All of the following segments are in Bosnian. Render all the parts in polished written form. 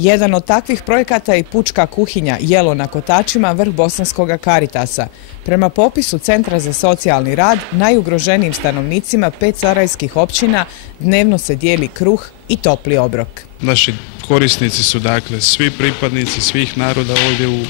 Jedan od takvih projekata je pučka kuhinja Jelo na kotačima vrh bosanskog Karitasa. Prema popisu Centra za socijalni rad, najugroženijim stanovnicima 5 sarajevskih općina dnevno se dijeli kruh i topli obrok. Naši korisnici su dakle svi pripadnici svih naroda ovdje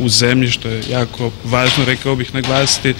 u zemlji, što je jako važno, rekao bih, naglasiti.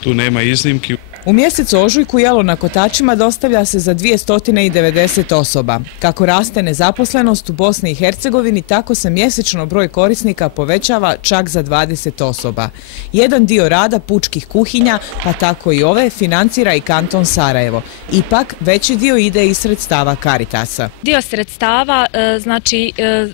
Tu nema iznimki. U mjesecu ožujku Jelo na kotačima dostavlja se za 290 osoba. Kako raste nezaposlenost u Bosni i Hercegovini, tako se mjesečno broj korisnika povećava čak za 20 osoba. Jedan dio rada pučkih kuhinja, pa tako i ove, financira i kanton Sarajevo. Ipak, veći dio ide iz sredstava Karitasa. Dio sredstava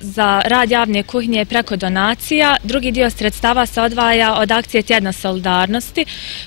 za rad javne kuhinje je preko donacija, drugi dio sredstava se odvaja od akcije Tjedna solidarnosti,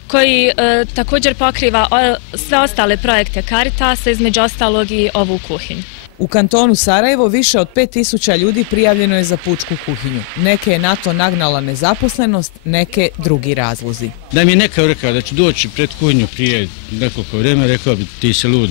koji također pokriva sve ostale projekte Karitasa, između ostalog i ovu kuhinju. U kantonu Sarajevo više od 5000 ljudi prijavljeno je za pučku kuhinju. Neke je na to nagnala nezaposlenost, neke drugi razlozi. Da mi je neka rekao da ću doći pred kuhinju prije nekoliko vremena, rekao bi ti se lud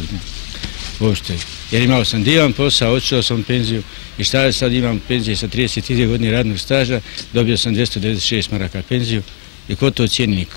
uopšte. Jer imao sam divan posao, otišao sam u penziju i šta sad imam penzije sa 32 godine radnog staža, dobio sam 296 maraka penziju i ko to cijeni niko.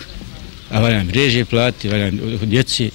A valjam režije plati, valjam djeci,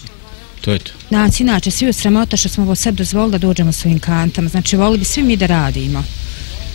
to je to. Nas inače svi u sramota što smo ovo sebi dozvolili da dođemo svojim kantama, znači volili bi svi mi da radimo.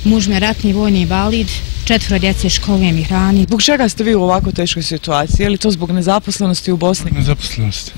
Muž mi je ratni vojni invalid, 4 djece školujem i hranim. Zbog čega ste vi u ovako teškoj situaciji? Je li to zbog nezaposlenosti u Bosni? Nezaposlenosti.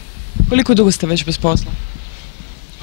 Koliko dugo ste već bez posla?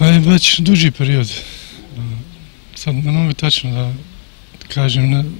Već duži period. Sad ne mogu tačno da kažem.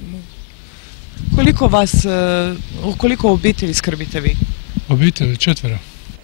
Koliko obitelji skrbite vi? Obitelji 4.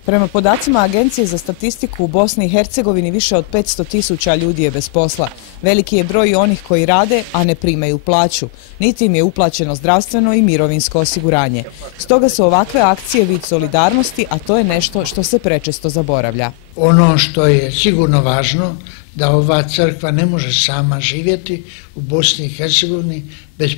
Prema podacima Agencije za statistiku u Bosni i Hercegovini više od 500.000 ljudi je bez posla. Veliki je broj onih koji rade, a ne primaju plaću. Niti im je uplaćeno zdravstveno i mirovinsko osiguranje. Stoga su ovakve akcije vid solidarnosti, a to je nešto što se prečesto zaboravlja. Ono što je sigurno važno, da ova crkva ne može sama živjeti u Bosni i Hercegovini bez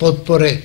potpore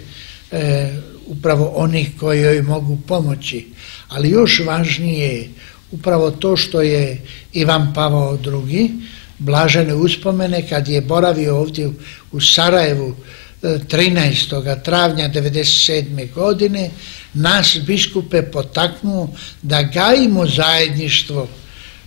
upravo onih koji joj mogu pomoći. Ali još važnije je upravo to što je Ivan Pavao II. Blažene uspomene kad je boravio ovdje u Sarajevu 13. travnja 1997. godine nas biskupe potaknuo da gajimo zajedništvo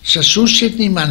sa susjednima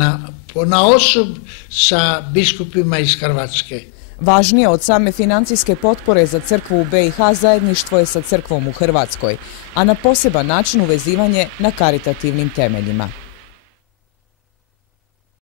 na osob sa biskupima iz Hrvatske. Važnije od same financijske potpore za crkvu u BiH zajedništvo je sa crkvom u Hrvatskoj, a na poseban način uvezivanje na karitativnim temeljima.